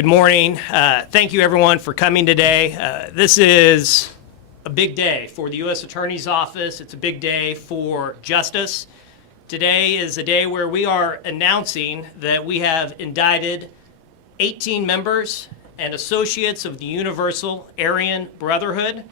Good morning. Thank you, everyone, for coming today. This is a big day for the U.S. Attorney's Office. It's a big day for justice. Today is a day where we are announcing that we have indicted 18 members and associates of the Universal Aryan Brotherhood.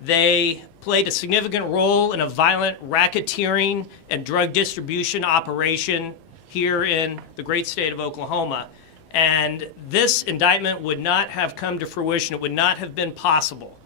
They played a significant role in a violent racketeering and drug distribution operation here in the great state of Oklahoma. And this indictment would not have come to fruition. It would not have been possible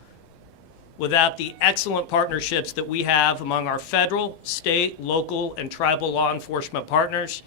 without the excellent partnerships that we have among our federal, state, local, and tribal law enforcement partners.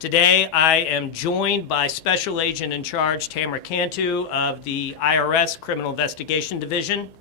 Today, I am joined by Special Agent in Charge Tamara Cantu of the IRS Criminal Investigation Division.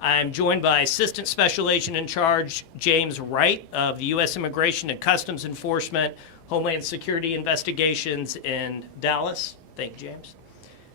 I'm joined by Assistant Special Agent in Charge James Wright of the U.S. Immigration and Customs Enforcement Homeland Security Investigations in Dallas. Thank you, James.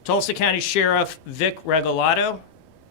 Tulsa County Sheriff Vic Regalado.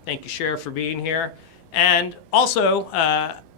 Thank you, Sheriff, for being here. And also,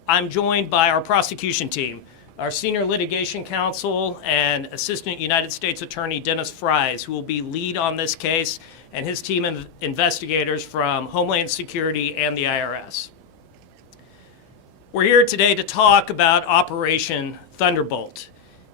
I'm joined by our prosecution team, our Senior Litigation Counsel and Assistant United States Attorney Dennis Fries, who will be lead on this case, and his team of investigators from Homeland Security and the IRS. We're here today to talk about Operation Thunderbolt.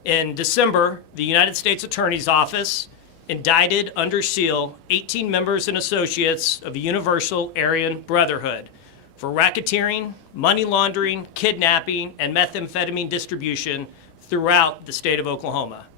In December, the United States Attorney's Office indicted under seal 18 members and associates of the Universal Aryan Brotherhood for racketeering, money laundering, kidnapping, and methamphetamine distribution throughout the state of Oklahoma.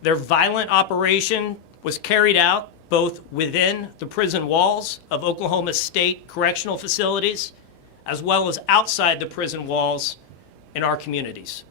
Their violent operation was carried out both within the prison walls of Oklahoma State correctional facilities, as well as outside the prison walls in our communities.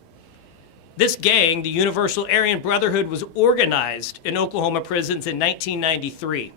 This gang, the Universal Aryan Brotherhood, was organized in Oklahoma prisons in 1993.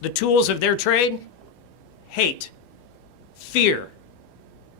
The tools of their trade? Hate, fear,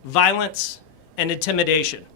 violence, and intimidation.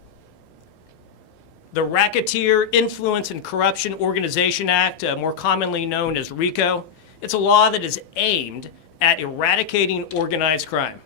The Racketeer Influence and Corruption Organization Act, more commonly known as RICO, it's a law that is aimed at eradicating organized crime.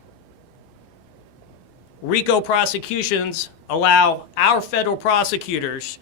RICO prosecutions allow our federal prosecutors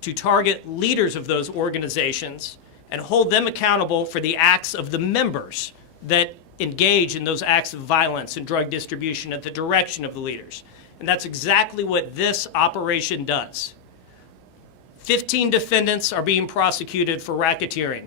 to target leaders of those organizations and hold them accountable for the acts of the members that engage in those acts of violence and drug distribution at the direction of the leaders. And that's exactly what this operation does. 15 defendants are being prosecuted for racketeering,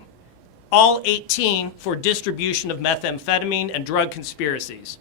all 18 for distribution of methamphetamine and drug conspiracies,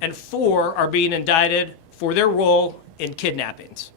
and 4 are being indicted for their role in kidnappings.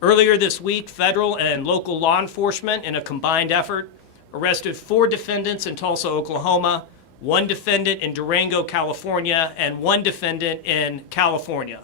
Earlier this week, federal and local law enforcement, in a combined effort, arrested 4 defendants in Tulsa, Oklahoma, 1 defendant in Durango, California, and 1 defendant in California.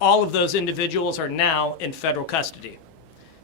All of those individuals are now in federal custody.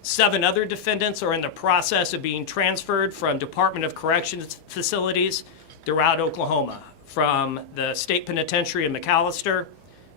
7 other defendants are in the process of being transferred from Department of Corrections facilities throughout Oklahoma, from the State Penitentiary in McAllister,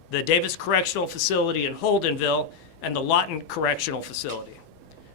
the Davis Correctional Facility in Holdenville, and the Lawton Correctional Facility.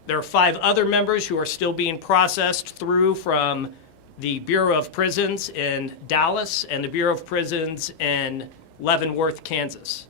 There are 5 other members who are still being processed through from the Bureau of Prisons in Dallas and the Bureau of Prisons in Leavenworth, Kansas.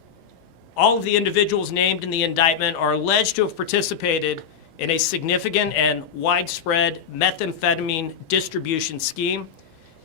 All of the individuals named in the indictment are alleged to have participated in a significant and widespread methamphetamine distribution scheme,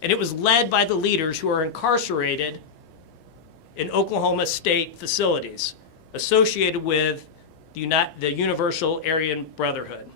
and it was led by the leaders who are incarcerated in Oklahoma State facilities associated with the Universal Aryan Brotherhood.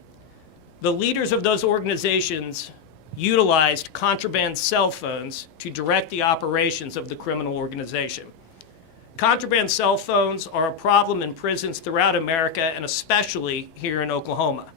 The leaders of those organizations utilized contraband cell phones to direct the operations of the criminal organization. Contraband cell phones are a problem in prisons throughout America, and especially here in Oklahoma.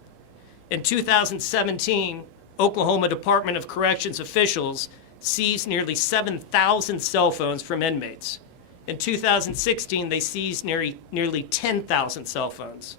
In 2017, Oklahoma Department of Corrections officials seized nearly 7,000 cell phones from inmates. In 2016, they seized nearly 10,000 cell phones.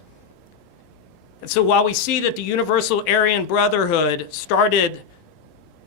And so while we see that the Universal Aryan Brotherhood started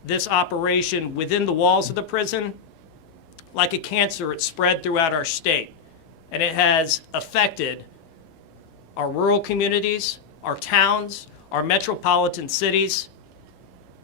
this operation within the walls of the prison, like a cancer, it spread throughout our state, and it has affected our rural communities, our towns, our metropolitan cities.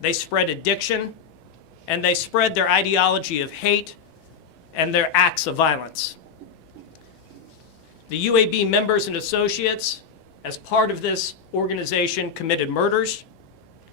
They spread addiction, and they spread their ideology of hate and their acts of violence. The UAB members and associates, as part of this organization, committed murders,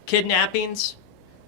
kidnappings,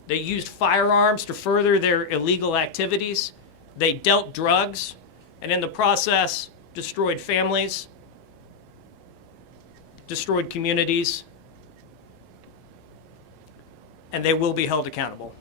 They used firearms to further their illegal activities. They dealt drugs, and in the process, destroyed families, destroyed communities, and they will be held accountable.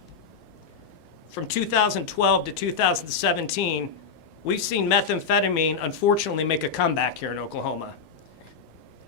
From 2012 to 2017, we've seen methamphetamine unfortunately make a comeback here in Oklahoma.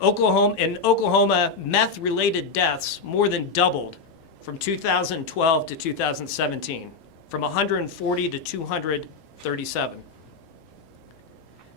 In Oklahoma, meth-related deaths more than doubled from 2012 to 2017, from 140 to 237.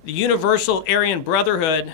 The Universal Aryan Brotherhood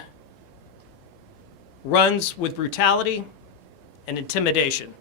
runs with brutality and intimidation.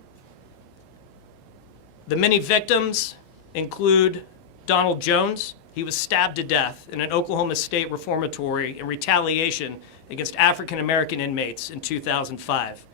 The many victims include Donald Jones. He was stabbed to death in an Oklahoma State reformatory in retaliation against African American inmates in 2005.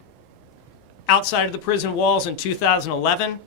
Outside of the prison walls in 2011,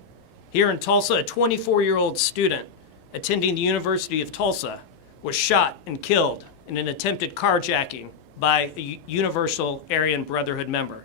here in Tulsa, a 24-year-old student attending the University of Tulsa was shot and killed in an attempted carjacking by a Universal Aryan Brotherhood member.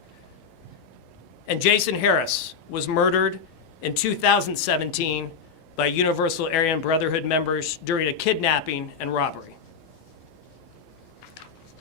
And Jason Harris was murdered in 2017 by Universal Aryan Brotherhood members during a kidnapping and robbery.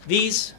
These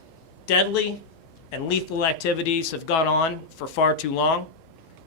deadly and lethal activities have gone on for far too long,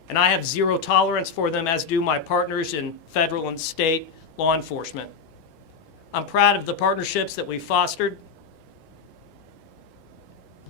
and I have zero tolerance for them, as do my partners in federal and state law enforcement. I'm proud of the partnerships that we've fostered,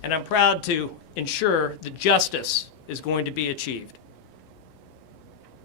and I'm proud to ensure that justice is going to be achieved.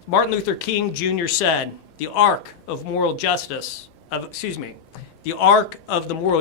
Martin Luther King Jr. said, the arc of the moral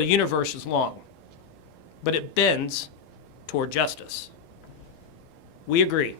universe is long, but it bends toward justice. We agree,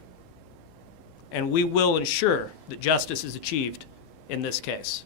and we will ensure that justice is achieved in this case.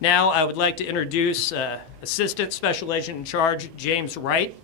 Now I would like to introduce Assistant Special Agent in Charge James Wright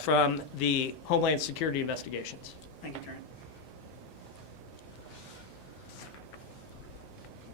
from the Homeland Security Investigations. Thank you, Karen.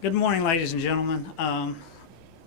Good morning, ladies and gentlemen.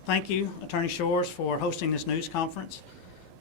Thank you, Attorney Shores, for hosting this news conference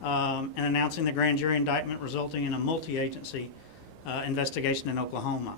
and announcing the grand jury indictment resulting in a multi-agency investigation in Oklahoma.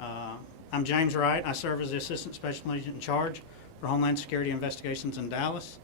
I'm James Wright. I serve as the Assistant Special Agent in Charge for Homeland Security Investigations in Dallas.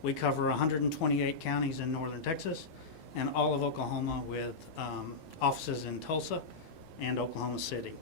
We cover 128 counties in northern Texas and all of Oklahoma, with offices in Tulsa and Oklahoma City.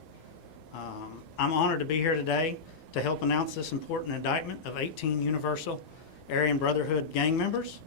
I'm honored to be here today to help announce this important indictment of 18 Universal Aryan Brotherhood gang members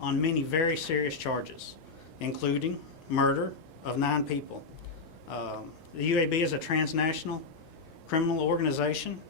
on many very serious charges, including murder of 9 people. The UAB is a transnational criminal organization,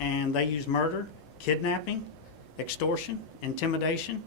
and they use murder, kidnapping, extortion, intimidation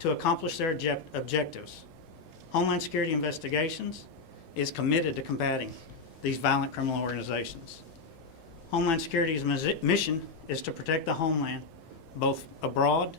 to accomplish their objectives. Homeland Security Investigations is committed to combating these violent criminal organizations. Homeland Security's mission is to protect the homeland, both abroad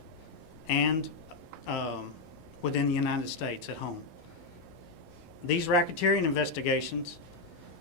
and within the United States at home. These racketeering investigations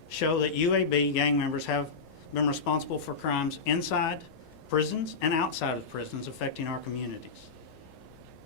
show that UAB gang members have been responsible for crimes inside prisons and outside of prisons affecting our communities.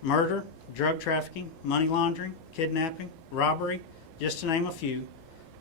Murder, drug trafficking, money laundering, kidnapping, robbery, just to name a few,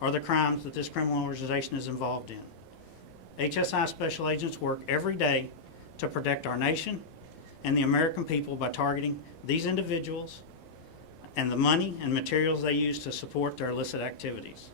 are the crimes that this criminal organization is involved in. HSI special agents work every day to protect our nation and the American people by targeting these individuals and the money and materials they use to support their illicit activities.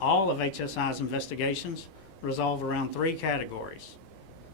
All of HSI's investigations revolve around 3 categories: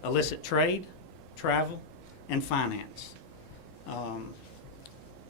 illicit trade, travel, and finance.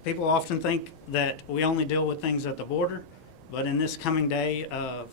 People often think that we only deal with things at the border, but in this coming day of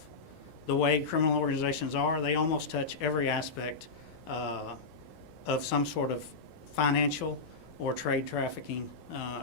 the way criminal organizations are, they almost touch every aspect of some sort of financial or trade trafficking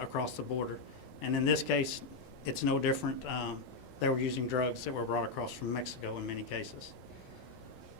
across the border. And in this case, it's no different. They were using drugs that were brought across from Mexico in many cases.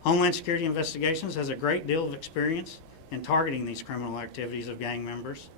Homeland Security Investigations has a great deal of experience in targeting these criminal activities of gang members,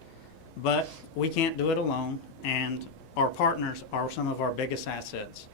but we can't do it alone, and our partners are some of our biggest assets.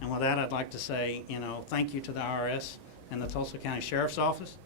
And with that, I'd like to say, thank you to the IRS and the Tulsa County Sheriff's Office.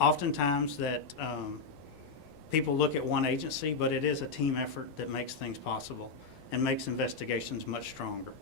Oftentimes that people look at one agency, but it is a team effort that makes things possible and makes investigations much stronger.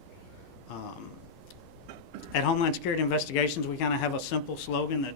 At Homeland Security Investigations, we kind of have a simple slogan that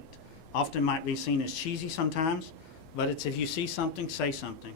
often might be seen as cheesy sometimes, but it's if you see something, say something.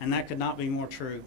And that could not be more true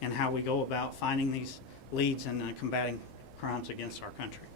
in how we go about finding these leads and combating crimes against our country.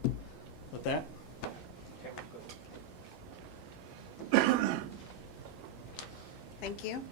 With that. Thank you.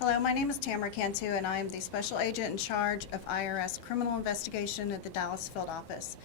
Hello, my name is Tamara Cantu, and I am the Special Agent in charge of IRS Criminal Investigation at the Dallas Field Office.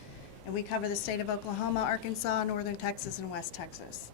And we cover the state of Oklahoma, Arkansas, Northern Texas, and West Texas.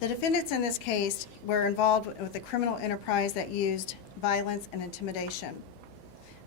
The defendants in this case were involved with a criminal enterprise that used violence and intimidation.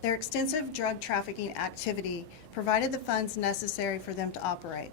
Their extensive drug trafficking activity provided the funds necessary for them to operate.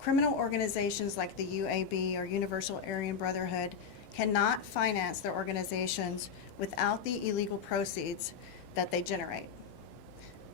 Criminal organizations like the UAB or Universal Aryan Brotherhood cannot finance their organizations without the illegal proceeds that they generate.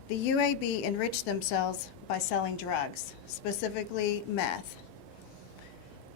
The UAB enrich themselves by selling drugs, specifically meth.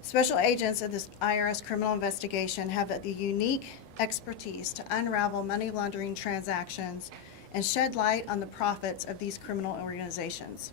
Special agents of the IRS criminal investigation have the unique expertise to unravel money laundering transactions and shed light on the profits of these criminal organizations.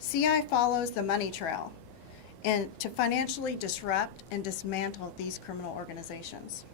CI follows the money trail and to financially disrupt and dismantle these criminal organizations.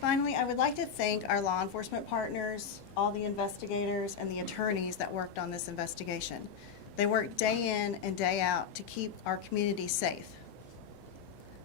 Finally, I would like to thank our law enforcement partners, all the investigators, and the attorneys that worked on this investigation. They worked day in and day out to keep our community safe.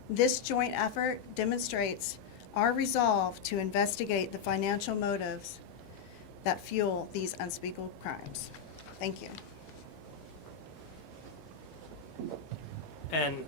This joint effort demonstrates our resolve to investigate the financial motives that fuel these unspeakable crimes. Thank you. And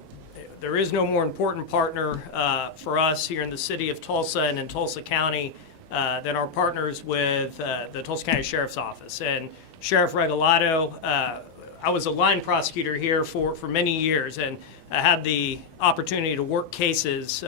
there is no more important partner for us here in the city of Tulsa and in Tulsa County than our partners with the Tulsa County Sheriff's Office. And Sheriff Regalado, I was a line prosecutor here for many years, and I had the opportunity to work cases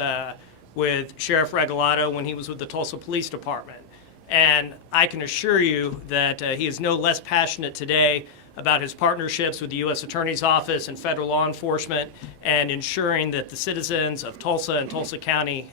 with Sheriff Regalado when he was with the Tulsa Police Department. And I can assure you that he is no less passionate today about his partnerships with the U.S. Attorney's Office and federal law enforcement and ensuring that the citizens of Tulsa and Tulsa County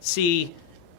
see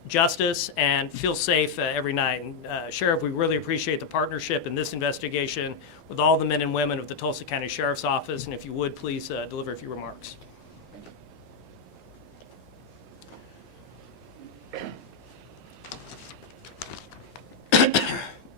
justice and feel safe every night. And Sheriff, we really appreciate the partnership in this investigation with all the men and women of the Tulsa County Sheriff's Office. And if you would, please deliver a few remarks.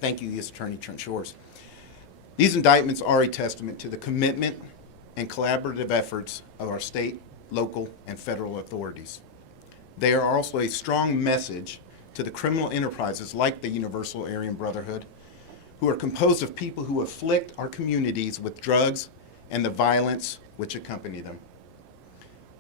Thank you, U.S. Attorney Trent Shores. These indictments are a testament to the commitment and collaborative efforts of our state, local, and federal authorities. They are also a strong message to the criminal enterprises like the Universal Aryan Brotherhood, who are composed of people who afflict our communities with drugs and the violence which accompany them.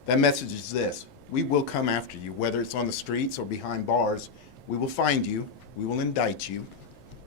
That message is this: we will come after you, whether it's on the streets or behind bars. We will find you, we will indict you,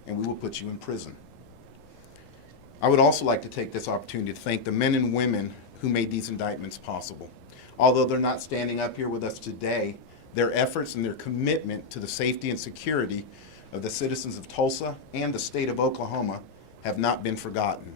and we will put you in prison. I would also like to take this opportunity to thank the men and women who made these indictments possible. Although they're not standing up here with us today, their efforts and their commitment to the safety and security of the citizens of Tulsa and the state of Oklahoma have not been forgotten.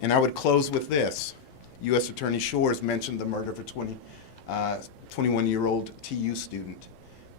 And I would close with this. U.S. Attorney Shores mentioned the murder of a 21-year-old TU student.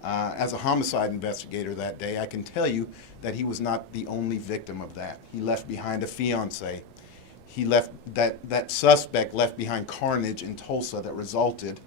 As a homicide investigator that day, I can tell you that he was not the only victim of that. He left behind a fiance. He left that suspect left behind carnage in Tulsa that resulted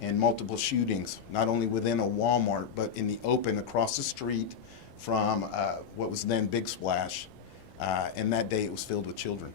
in multiple shootings, not only within a Walmart, but in the open across the street from what was then Big Splash. And that day it was filled with children.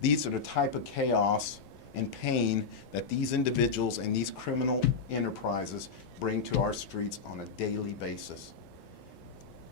These are the type of chaos and pain that these individuals and these criminal enterprises bring to our streets on a daily basis.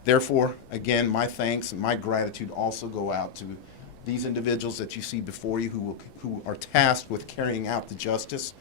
Therefore, again, my thanks and my gratitude also go out to these individuals that you see before you who are tasked with carrying out the justice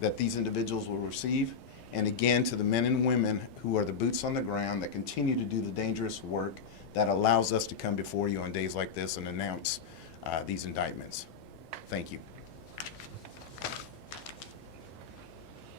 that these individuals will receive, and again to the men and women who are the boots on the ground that continue to do the dangerous work that allows us to come before you on days like this and announce these indictments. Thank you.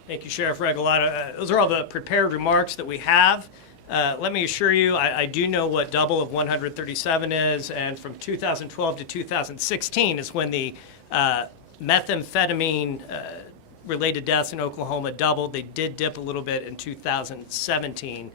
Thank you, Sheriff Regalado. Those are all the prepared remarks that we have. Let me assure you, I do know what double of 137 is, and from 2012 to 2016 is when the methamphetamine-related deaths in Oklahoma doubled. They did dip a little bit in 2017.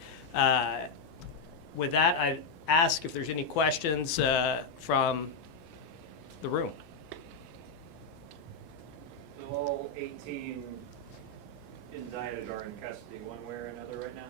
With that, I ask if there's any questions from the room. So all 18 indicted are in custody one way or another right now?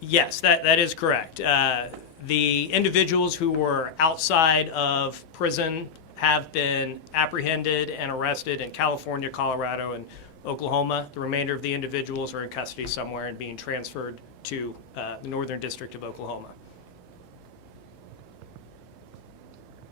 Yes, that is correct. The individuals who were outside of prison have been apprehended and arrested in California, Colorado, and Oklahoma. The remainder of the individuals are in custody somewhere and being transferred to the Northern District of Oklahoma.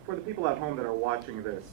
For the people at home that are watching this,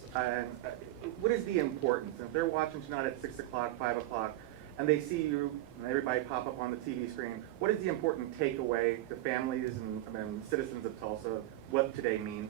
what is the importance? If they're watching tonight at 6 o'clock, 5 o'clock, and they see you and everybody pop up on the TV screen, what is the important takeaway to families and citizens of Tulsa, what today means?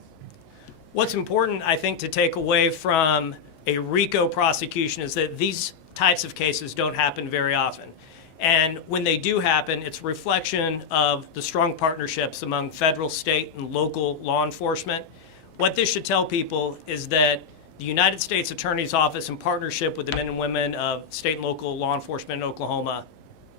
What's important, I think, to take away from a RICO prosecution is that these types of cases don't happen very often. And when they do happen, it's a reflection of the strong partnerships among federal, state, and local law enforcement. What this should tell people is that the United States Attorney's Office, in partnership with the men and women of state and local law enforcement in Oklahoma,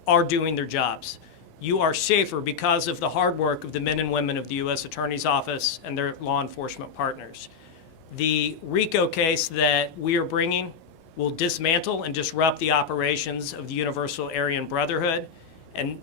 are doing their jobs. You are safer because of the hard work of the men and women of the U.S. Attorney's Office and their law enforcement partners. The RICO case that we are bringing will dismantle and disrupt the operations of the Universal Aryan Brotherhood, and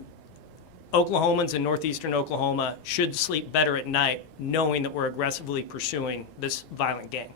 Oklahomans in northeastern Oklahoma should sleep better at night knowing that we're aggressively pursuing this violent gang.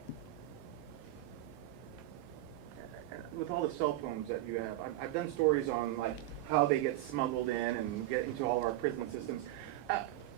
With all the cell phones that you have, I've done stories on like how they get smuggled in and get into all of our prison systems.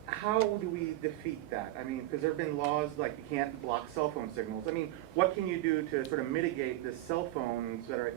How do we defeat that? I mean, because there have been laws like you can't block cell phone signals. I mean, what can you do to sort of mitigate the cell phones that are,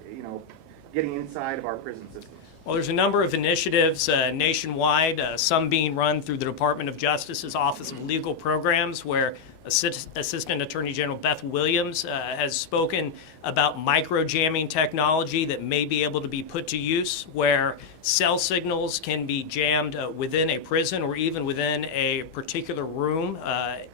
getting inside of our prison systems? Well, there's a number of initiatives nationwide, some being run through the Department of Justice's Office of Legal Programs, where Assistant Attorney General Beth Williams has spoken about micro-jamming technology that may be able to be put to use, where cell signals can be jammed within a prison or even within a particular room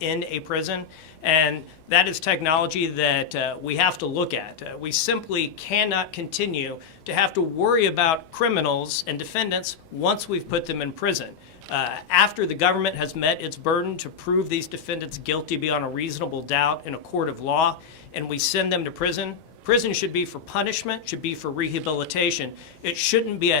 in a prison. And that is technology that we have to look at. We simply cannot continue to have to worry about criminals and defendants once we've put them in prison. After the government has met its burden to prove these defendants guilty beyond a reasonable doubt in a court of law, and we send them to prison, prison should be for punishment, should be for rehabilitation. It shouldn't be a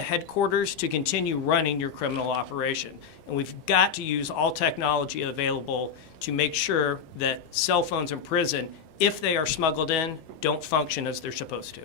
headquarters to continue running your criminal operation. And we've got to use all technology available to make sure that cell phones in prison, if they are smuggled in, don't function as they're supposed to.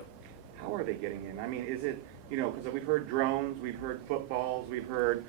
How are they getting in? I mean, is it, because we've heard drones, we've heard footballs, we've heard,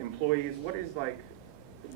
employees. What is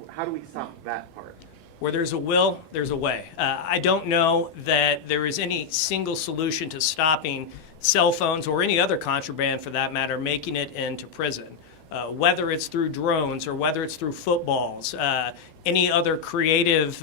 how do we stop that part? Where there's a will, there's a way. I don't know that there is any single solution to stopping cell phones or any other contraband, for that matter, making it into prison. Whether it's through drones or whether it's through footballs, any other creative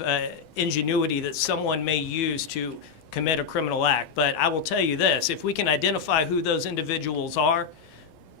ingenuity that someone may use to commit a criminal act. But I will tell you this, if we can identify who those individuals are,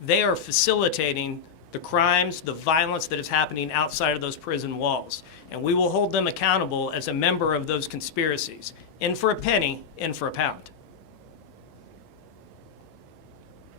they are facilitating the crimes, the violence that is happening outside of those prison walls. And we will hold them accountable as a member of those conspiracies. In for a penny, in for a pound.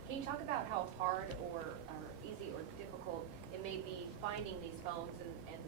Can you talk about how hard or easy or difficult it may be finding these phones and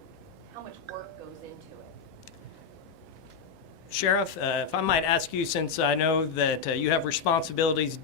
how much work goes into it? Sheriff, if I might ask you, since I know that you have responsibilities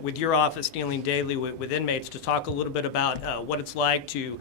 with your office dealing daily with inmates, to talk a little bit about what it's like to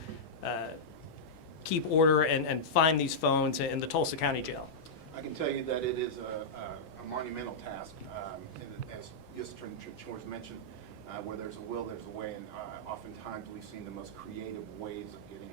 keep order and find these phones in the Tulsa County Jail. I can tell you that it is a monumental task, and as U.S. Attorney Shores mentioned, where there's a will, there's a way, and oftentimes we've seen the most creative ways of getting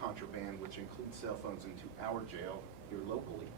contraband, which includes cell phones, into our jail here locally.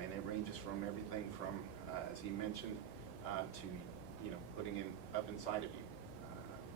And it ranges from everything from, as he mentioned, to putting it up inside of you.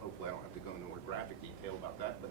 Hopefully, I don't have to go into more graphic detail about that, but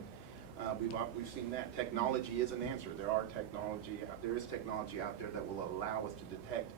we've seen that. Technology is an answer. There is technology out there that will allow us to detect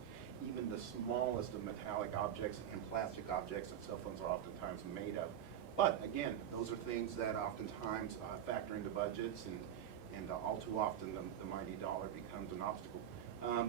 even the smallest of metallic objects and plastic objects that cell phones are oftentimes made of. But again, those are things that oftentimes factor into budgets, and all too often the mighty dollar becomes an obstacle.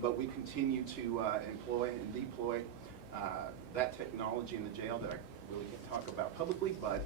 But we continue to employ and deploy that technology in the jail that I really can't talk about publicly, but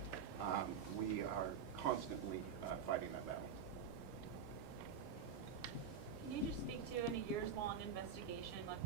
we are constantly fighting that battle. Can you just speak to, in a years-long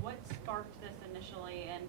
what sparked this initially, and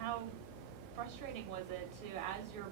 how frustrating was it to, as you're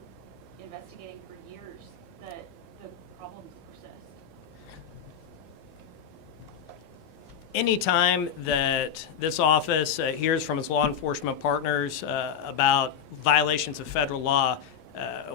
investigating for years, that the problems persist? Anytime that this office hears from its law enforcement partners about violations of federal law,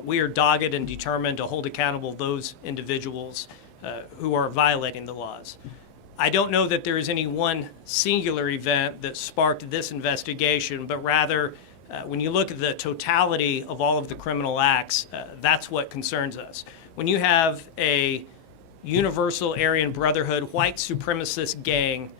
we are dogged and determined to hold accountable those individuals who are violating the laws. I don't know that there is any one singular event that sparked this investigation, but rather when you look at the totality of all of the criminal acts, that's what concerns us. When you have a Universal Aryan Brotherhood white supremacist gang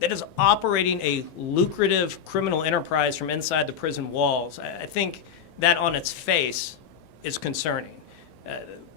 that is operating a lucrative criminal enterprise from inside the prison walls, I think that on its face is concerning.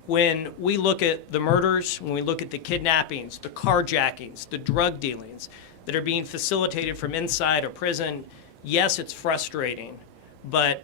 When we look at the murders, when we look at the kidnappings, the carjackings, the drug dealings that are being facilitated from inside a prison, yes, it's frustrating, but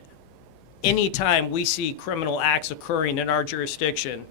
anytime we see criminal acts occurring in our jurisdiction,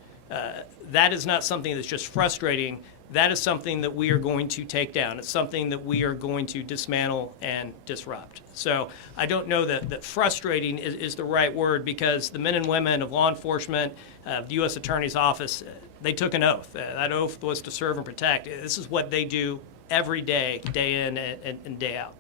that is not something that's just frustrating. That is something that we are going to take down. It's something that we are going to dismantle and disrupt. So I don't know that frustrating is the right word, because the men and women of law enforcement, the U.S. Attorney's Office, they took an oath. That oath was to serve and protect. This is what they do every day, day in and day out.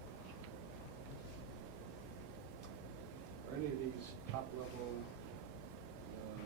Are any of these top-level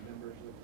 members of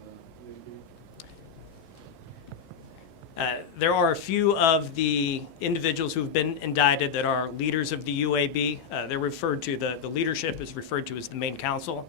the UAB? There are a few of the individuals who have been indicted that are leaders of the UAB. They're referred to, the leadership is referred to as the main council.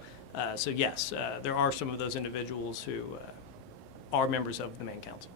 So yes, there are some of those individuals who are members of the main council.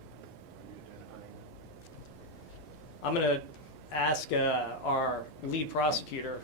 Are you identifying them? I'm going to ask our lead prosecutor.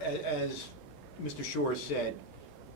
As Mr. Shore said,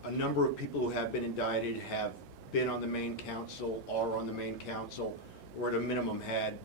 a number of people who have been indicted have been on the main council, are on the main council, or at a minimum had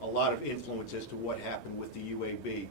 a lot of influence as to what happened with the UAB.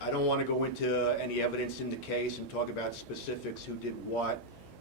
I don't want to go into any evidence in the case and talk about specifics, who did what.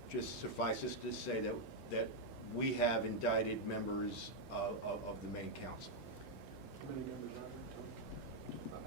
Just suffices to say that we have indicted members of the main council. How many members are there?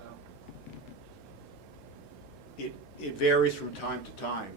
About? It varies from time to time,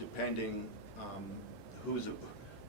depending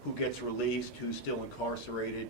who gets released, who's still incarcerated.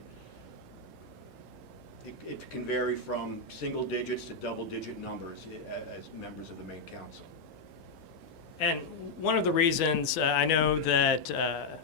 It can vary from single digits to double-digit numbers as members of the main council. And one of the reasons I know that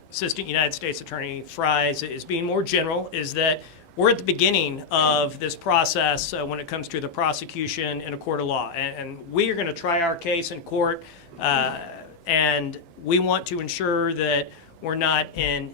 Assistant United States Attorney Fries is being more general is that we're at the beginning of this process when it comes to the prosecution in a court of law. And we are going to try our case in court, and we want to ensure that we're not in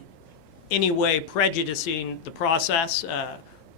any way prejudicing the process.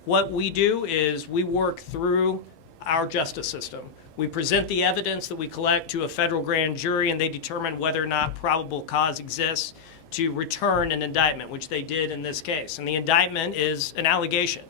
What we do is we work through our justice system. We present the evidence that we collect to a federal grand jury, and they determine whether or not probable cause exists to return an indictment, which they did in this case. And the indictment is an allegation.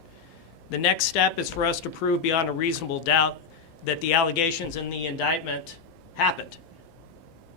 The next step is for us to prove beyond a reasonable doubt that the allegations in the indictment happened.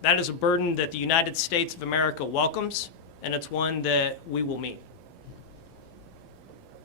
That is a burden that the United States of America welcomes, and it's one that we will meet.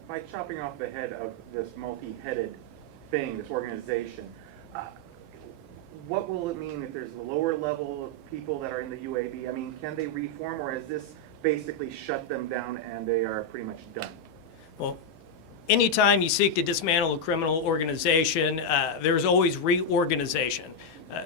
By chopping off the head of this multi-headed thing, this organization, what will it mean if there's a lower level of people that are in the UAB? I mean, can they reform, or has this basically shut them down and they are pretty much done? Well, anytime you seek to dismantle a criminal organization, there's always reorganization.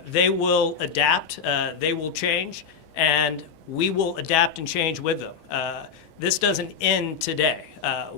They will adapt, they will change, and we will adapt and change with them. This doesn't end today.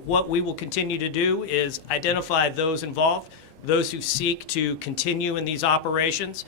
What we will continue to do is identify those involved, those who seek to continue in these operations.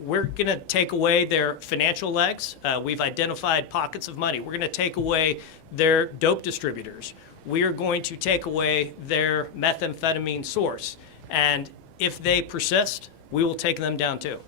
We're going to take away their financial legs. We've identified pockets of money. We're going to take away their dope distributors. We are going to take away their methamphetamine source. And if they persist, we will take them down too.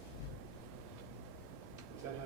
Is that how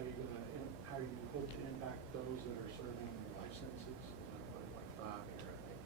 you hope to impact those that are serving life sentences? Like 5 years, I think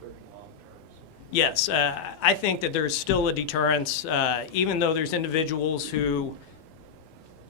they're serving long terms. Yes, I think that there's still a deterrence, even though there's individuals who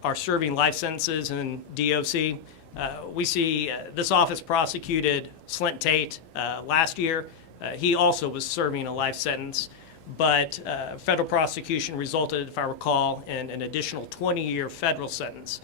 are serving life sentences in DOC. We see this office prosecuted Slint Tate last year. He also was serving a life sentence. but federal prosecution resulted, if I recall, in an additional 20-year federal sentence.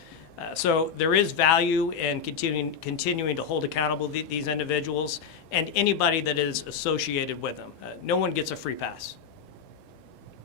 So there is value in continuing to hold accountable these individuals and anybody that is associated with them. No one gets a free pass.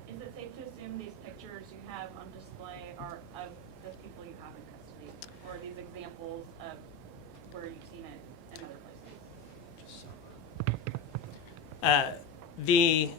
Is it safe to assume these pictures you have on display are of the people you have in custody? Or are these examples of where you've seen it in other places? The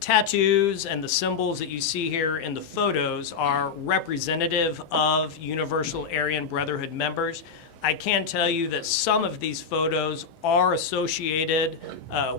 tattoos and the symbols that you see here in the photos are representative of Universal Aryan Brotherhood members. I can tell you that some of these photos are associated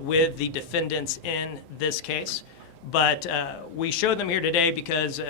with the defendants in this case, but we show them here today because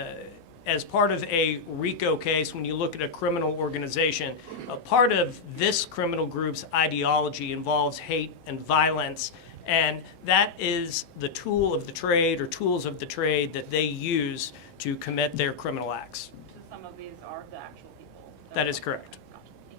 as part of a RICO case, when you look at a criminal organization, a part of this criminal group's ideology involves hate and violence, and that is the tool of the trade or tools of the trade that they use to commit their criminal acts. So some of these are the actual people? That is correct. Gotcha. Thank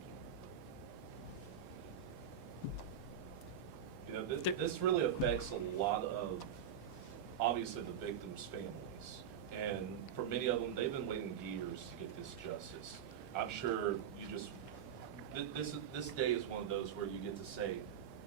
you. You know, this really affects a lot of, obviously, the victims' families. And for many of them, they've been waiting years to get this justice. I'm sure you just, this day is one of those where you get to say,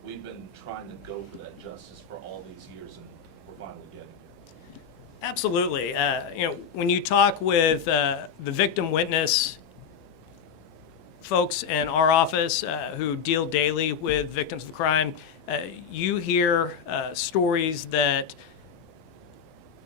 we've been trying to go for that justice for all these years, and we're finally getting it. Absolutely. You know, when you talk with the victim witness folks in our office who deal daily with victims of crime, you hear stories that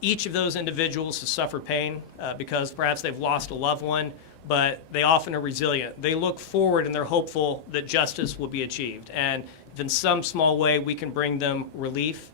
each of those individuals has suffered pain because perhaps they've lost a loved one, but they often are resilient. They look forward and they're hopeful that justice will be achieved. And if in some small way we can bring them relief,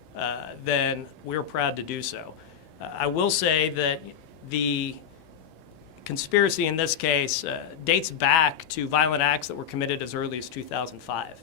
then we're proud to do so. I will say that the conspiracy in this case dates back to violent acts that were committed as early as 2005.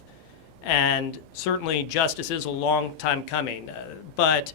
And certainly justice is a long time coming, but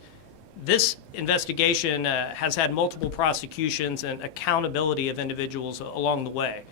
this investigation has had multiple prosecutions and accountability of individuals along the way.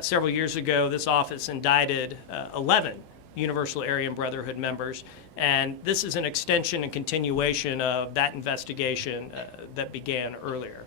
Several years ago, this office indicted 11 Universal Aryan Brotherhood members, and this is an extension and continuation of that investigation that began earlier.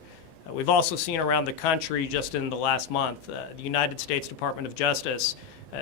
We've also seen around the country just in the last month, the United States Department of Justice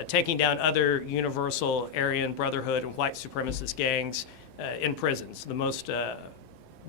taking down other Universal Aryan Brotherhood and white supremacist gangs in prisons, the most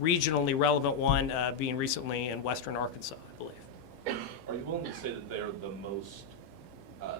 regionally relevant one being recently in western Arkansas, I believe. Are you willing to say that they're the most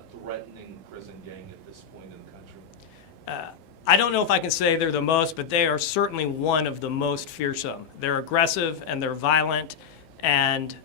threatening prison gang at this point in the country? I don't know if I can say they're the most, but they are certainly one of the most fearsome. They're aggressive and they're violent, and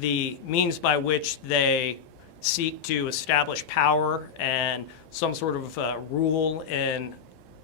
the means by which they seek to establish power and some sort of rule in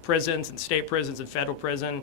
prisons and state prisons and federal prison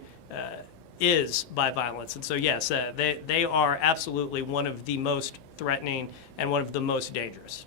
is by violence. And so, yes, they are absolutely one of the most threatening and one of the most dangerous.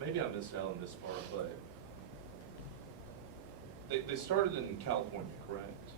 Maybe I missed out on this part, but they started in California, correct?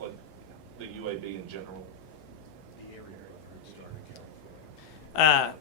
Like the UAB in general? The area started in California.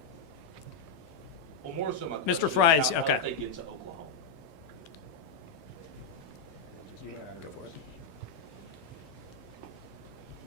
Well, more so my Mr. question is Fry's, how okay. did they get to Oklahoma? Go for it.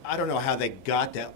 I don't know how they got that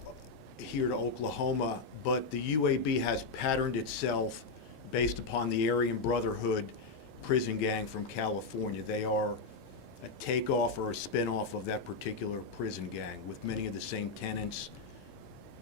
here to Oklahoma, but the UAB has patterned itself based upon the Aryan Brotherhood prison gang from California. They are a takeoff or a spinoff of that particular prison gang with many of the same tenets.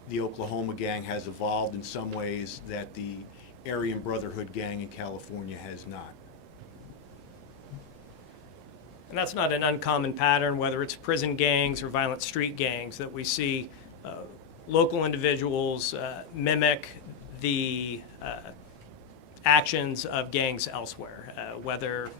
The Oklahoma gang has evolved in some ways that the Aryan Brotherhood gang in California has not. And that's not an uncommon pattern, whether it's prison gangs or violent street gangs, that we see local individuals mimic the actions of gangs elsewhere, whether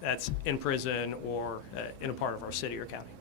that's in prison or in a part of our city or county.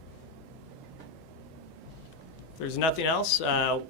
If there's nothing else,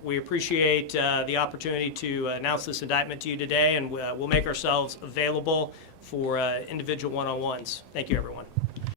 we appreciate the opportunity to announce this indictment to you today, and we'll make ourselves available for individual one-on-ones. Thank you, everyone.